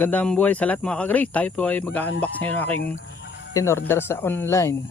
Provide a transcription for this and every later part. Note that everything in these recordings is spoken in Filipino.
Magandang buhay sa lahat mga ka-gray. Tayo po ay mag-unbox ngayon ng aking in-order sa online.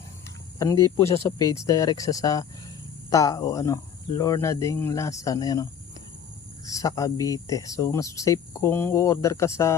Hindi po siya sa page, direct sa tao, Lorna Ding Lasan, ayan, sa Cavite. So mas safe kung u-order ka sa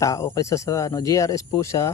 tao kaysa sa GRS po siya.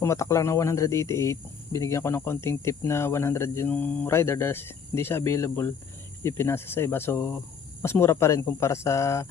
Pumatak lang ng 188. Binigyan ko ng konting tip na 100 yung rider dahil hindi siya available, ipinasa sa iba. So mas mura pa rin kumpara sa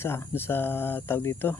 sa tawag dito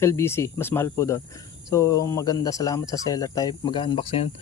LBC, mas mahal po doon. So maganda, salamat sa seller. Tayo mag-unbox ngayon.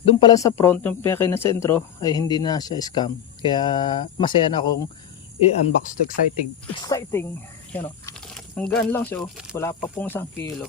Doon pala sa front, yung pinaka na sentro ay hindi na siya scam, kaya masaya na akong i-unbox to. Exciting hanggang lang siya, wala pa pong 1 kilo,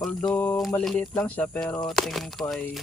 although maliliit lang siya, pero tingin ko ay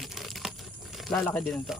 lalaki din ito.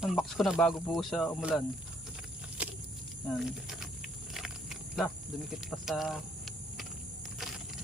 Unbox ko na bago po siya umulan. Yan. Dumikit pa sa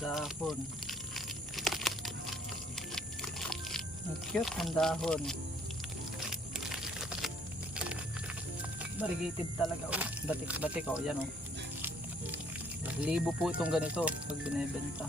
dahon. Ang cute ang dahon. Variegated talaga, batik-batik, yan libo po itong ganito pag binebenta.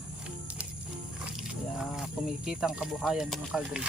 Kaya kumikita ang kabuhayan mga ka-gray.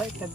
Excited.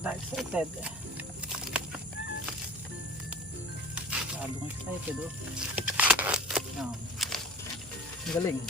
Sabong excited, Yan. Galing.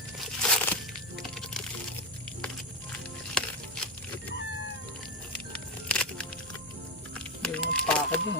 Yung package din,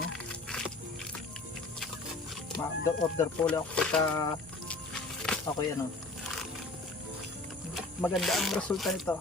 order po lang ako sa maganda ang resulta nito.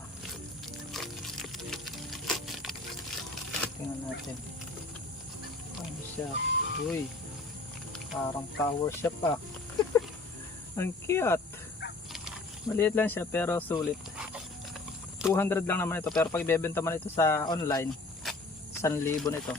Tingnan natin. Ano siya? Uy, parang power siya pa. Ang cute. Maliit lang siya pero sulit. 200 lang naman ito, pero pag ibebenta man ito sa online, 1,000 nito.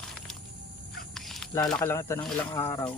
Lalaki lang ito ng ilang araw.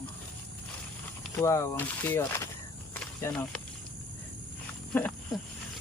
Wow, ang cute. Yan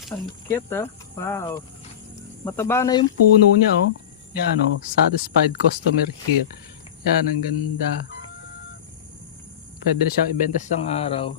ang cute, wow. Mataba na yung puno niya, Yan, satisfied customer here. Yan, ang ganda. Pwede na siyang ibenta sa isang araw.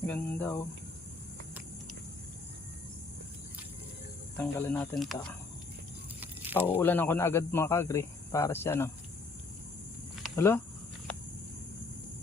Ganda, Tanggalin natin ito. Pauulan ako na agad mga ka-gray para siya, Hala,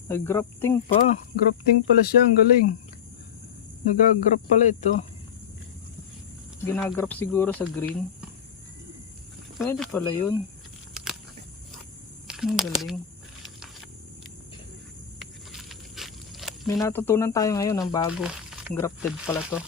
ay grafting pa. Grafting pala siya, ang galing. Nagagrap pala ito. Ginagrap siguro sa green. Pwede pala yun. Ang galing. May natutunan tayo ngayon ng bago. Grafted pala to.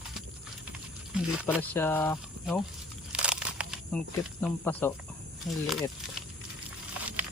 Hindi pala siya ang cute ng paso. Ang liit.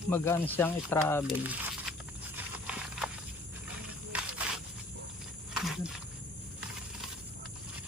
Magaan siyang i-travel.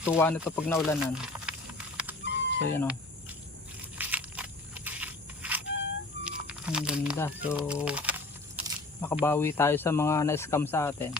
Tuwa nito pag naulanan. So yan, ang ganda. So makabawi tayo sa mga na-scam sa atin.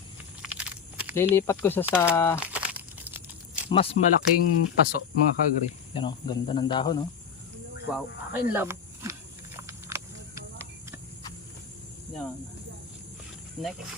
Lilipat ko siya sa mas malaking paso mga ka-gray. Yan, ganda ng dahon, Wow, akin love. Yan. Next,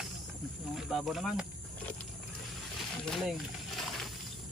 yung ibabaw naman. Ang galing.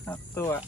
Natuwa.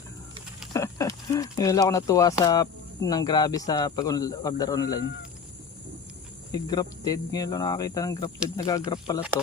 Ngayon lang ako natuwa ng grabe sa pag-order online. Grafted. Ngayon lang nakakita ng grafted. Nagagrap pala to.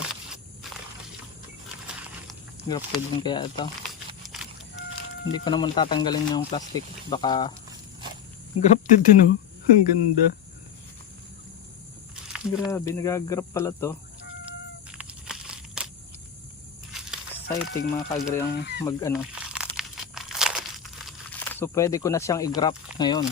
Grafted din kaya ito. Hindi ko naman tatanggalin yung plastic. Baka grafted din, Ang ganda. Grabe, nagagrap pala to. Exciting mga ka-gray ang So pwede ko na siyang i-grap ngayon.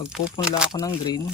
Magpupunla ako ng green.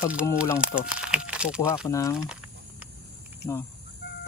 Pag gumulang to, kukuha ko ng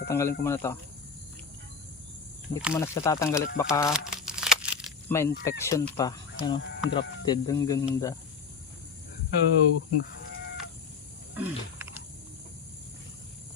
tatanggalin ko muna to. Hindi ko muna siya tatanggalit, baka may infection pa. Grafted, ang ganda. So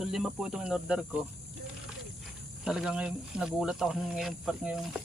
5 po itong in-order ko. Talaga ngayon nagulat ako ngayon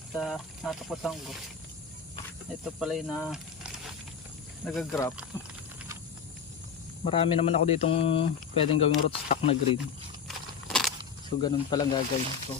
sa natapusan ko. Ito pala yung nagagrap. Marami naman ako ditong pwedeng gawing rootstock na green. So ganun pala gagawin ko.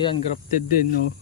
Yan, grafted din, no.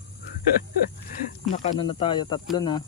Nakano na tayo, 3 na.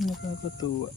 Nakakatuwa.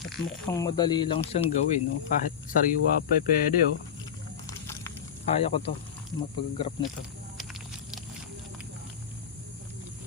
At mukhang madali lang siyang gawin, no? Kahit sariwa pa pwede, oh. Kaya ko to, magpag-grap nito.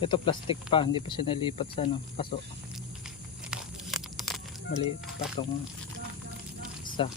Ito plastic pa, hindi pa siya nalipat sa paso. Maliit pa tong isa.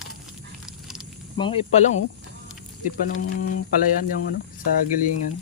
Mga ipa lang, oh. Ipa nung palayan yung sa gilingan.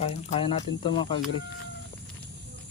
Kaya natin to mga kagri.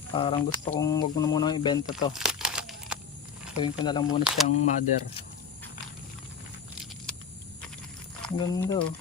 Parang gusto kong wag na muna ibenta to. Gawin ko na lang muna siyang mother. Ang ganda, oh.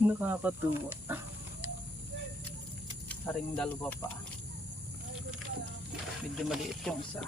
Nakakatuwa. Haring dalawa pa. Medyo maliit yung isa.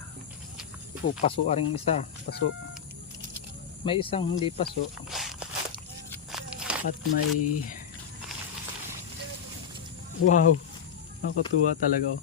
Paso aring isa. Paso. May isang hindi paso. At may... Wow! Nakakatuwa talaga, oh.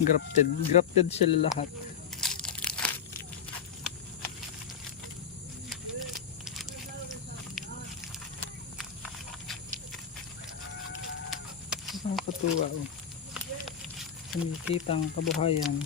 Grafted sila lahat. Nakakatuwa, oh. Nakikita ang kabuhayan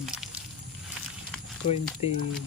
2026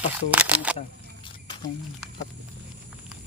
paso itong isa.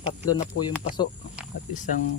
Tatlo na po yung paso at isang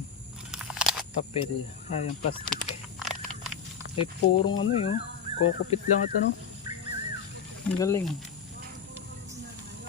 papel, yung plastic. Ay purong yun, kokopit lang at ang galing.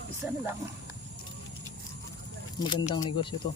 Isa na lang. Magandang negosyo to.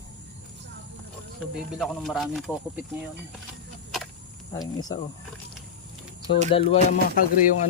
So bibili ako ng maraming kokopit ngayon. Ayun isa, oh. So dalawa yung mga kagri yung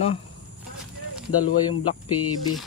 dalawa yung black PEB.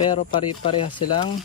Pero pare-parehas silang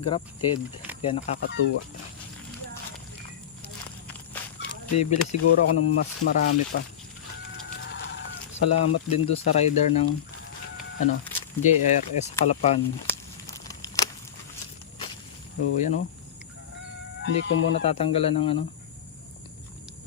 grafted. Kaya nakakatuwa. Bibili siguro ako ng mas marami pa. Salamat din doon sa rider ng JRS Kalapan. So yan, oh. Hindi ko muna tatanggalan ng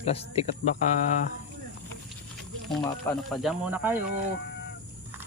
plastic at baka kung mapaano pa dyan muna kayo,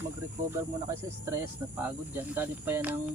mag-recover muna kayo sa stress, napagod dyan. Galing pa yan ng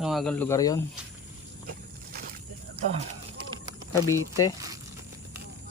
agang lugar yon. Ito, Cavite,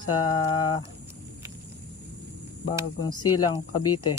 sa Bagong Silang, Cavite.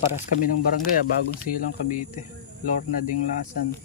Paras kami ng barangay, Bagong Silang, Cavite. Lorna Dinglasan.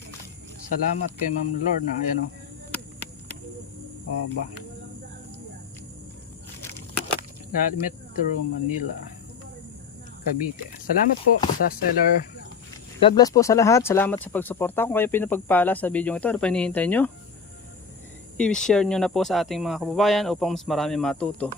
Salamat kay Ma'am Lorna. Ayan, oh. O ba, Metro Manila, Cavite. Salamat po sa seller. God bless po sa lahat. Salamat sa pagsuporta. Kung kayo pinapagpala sa video ito, ano pa hinihintay nyo? I-share nyo na po sa ating mga kababayan upang mas marami matuto.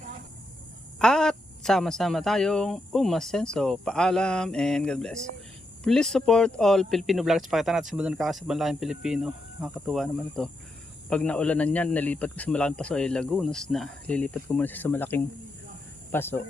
At sama-sama tayong umasenso. Paalam and God bless. Please support all Filipino vlogs. Pakita natin sa mga nakakasabanlaking Pilipino. Nakakatuwa naman ito. Pag naulanan yan, nalipat ko sa malaking paso ay lagunos na. Lilipat ko muna siya sa malaking paso.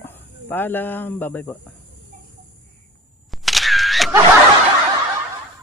Paalam. Bye bye po.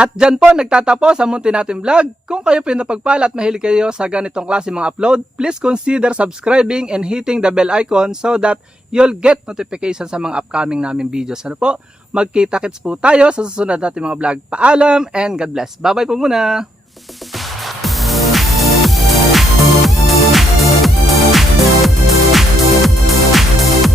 At dyan po nagtatapos ang munti natin vlog. Kung kayo pinapagpala at mahilig kayo sa ganitong klase mga upload, please consider subscribing and hitting the bell icon so that you'll get notification sa mga upcoming namin videos. Ano po? Magkita-kits po tayo sa susunod natin mga vlog. Paalam and God bless. Bye bye po muna.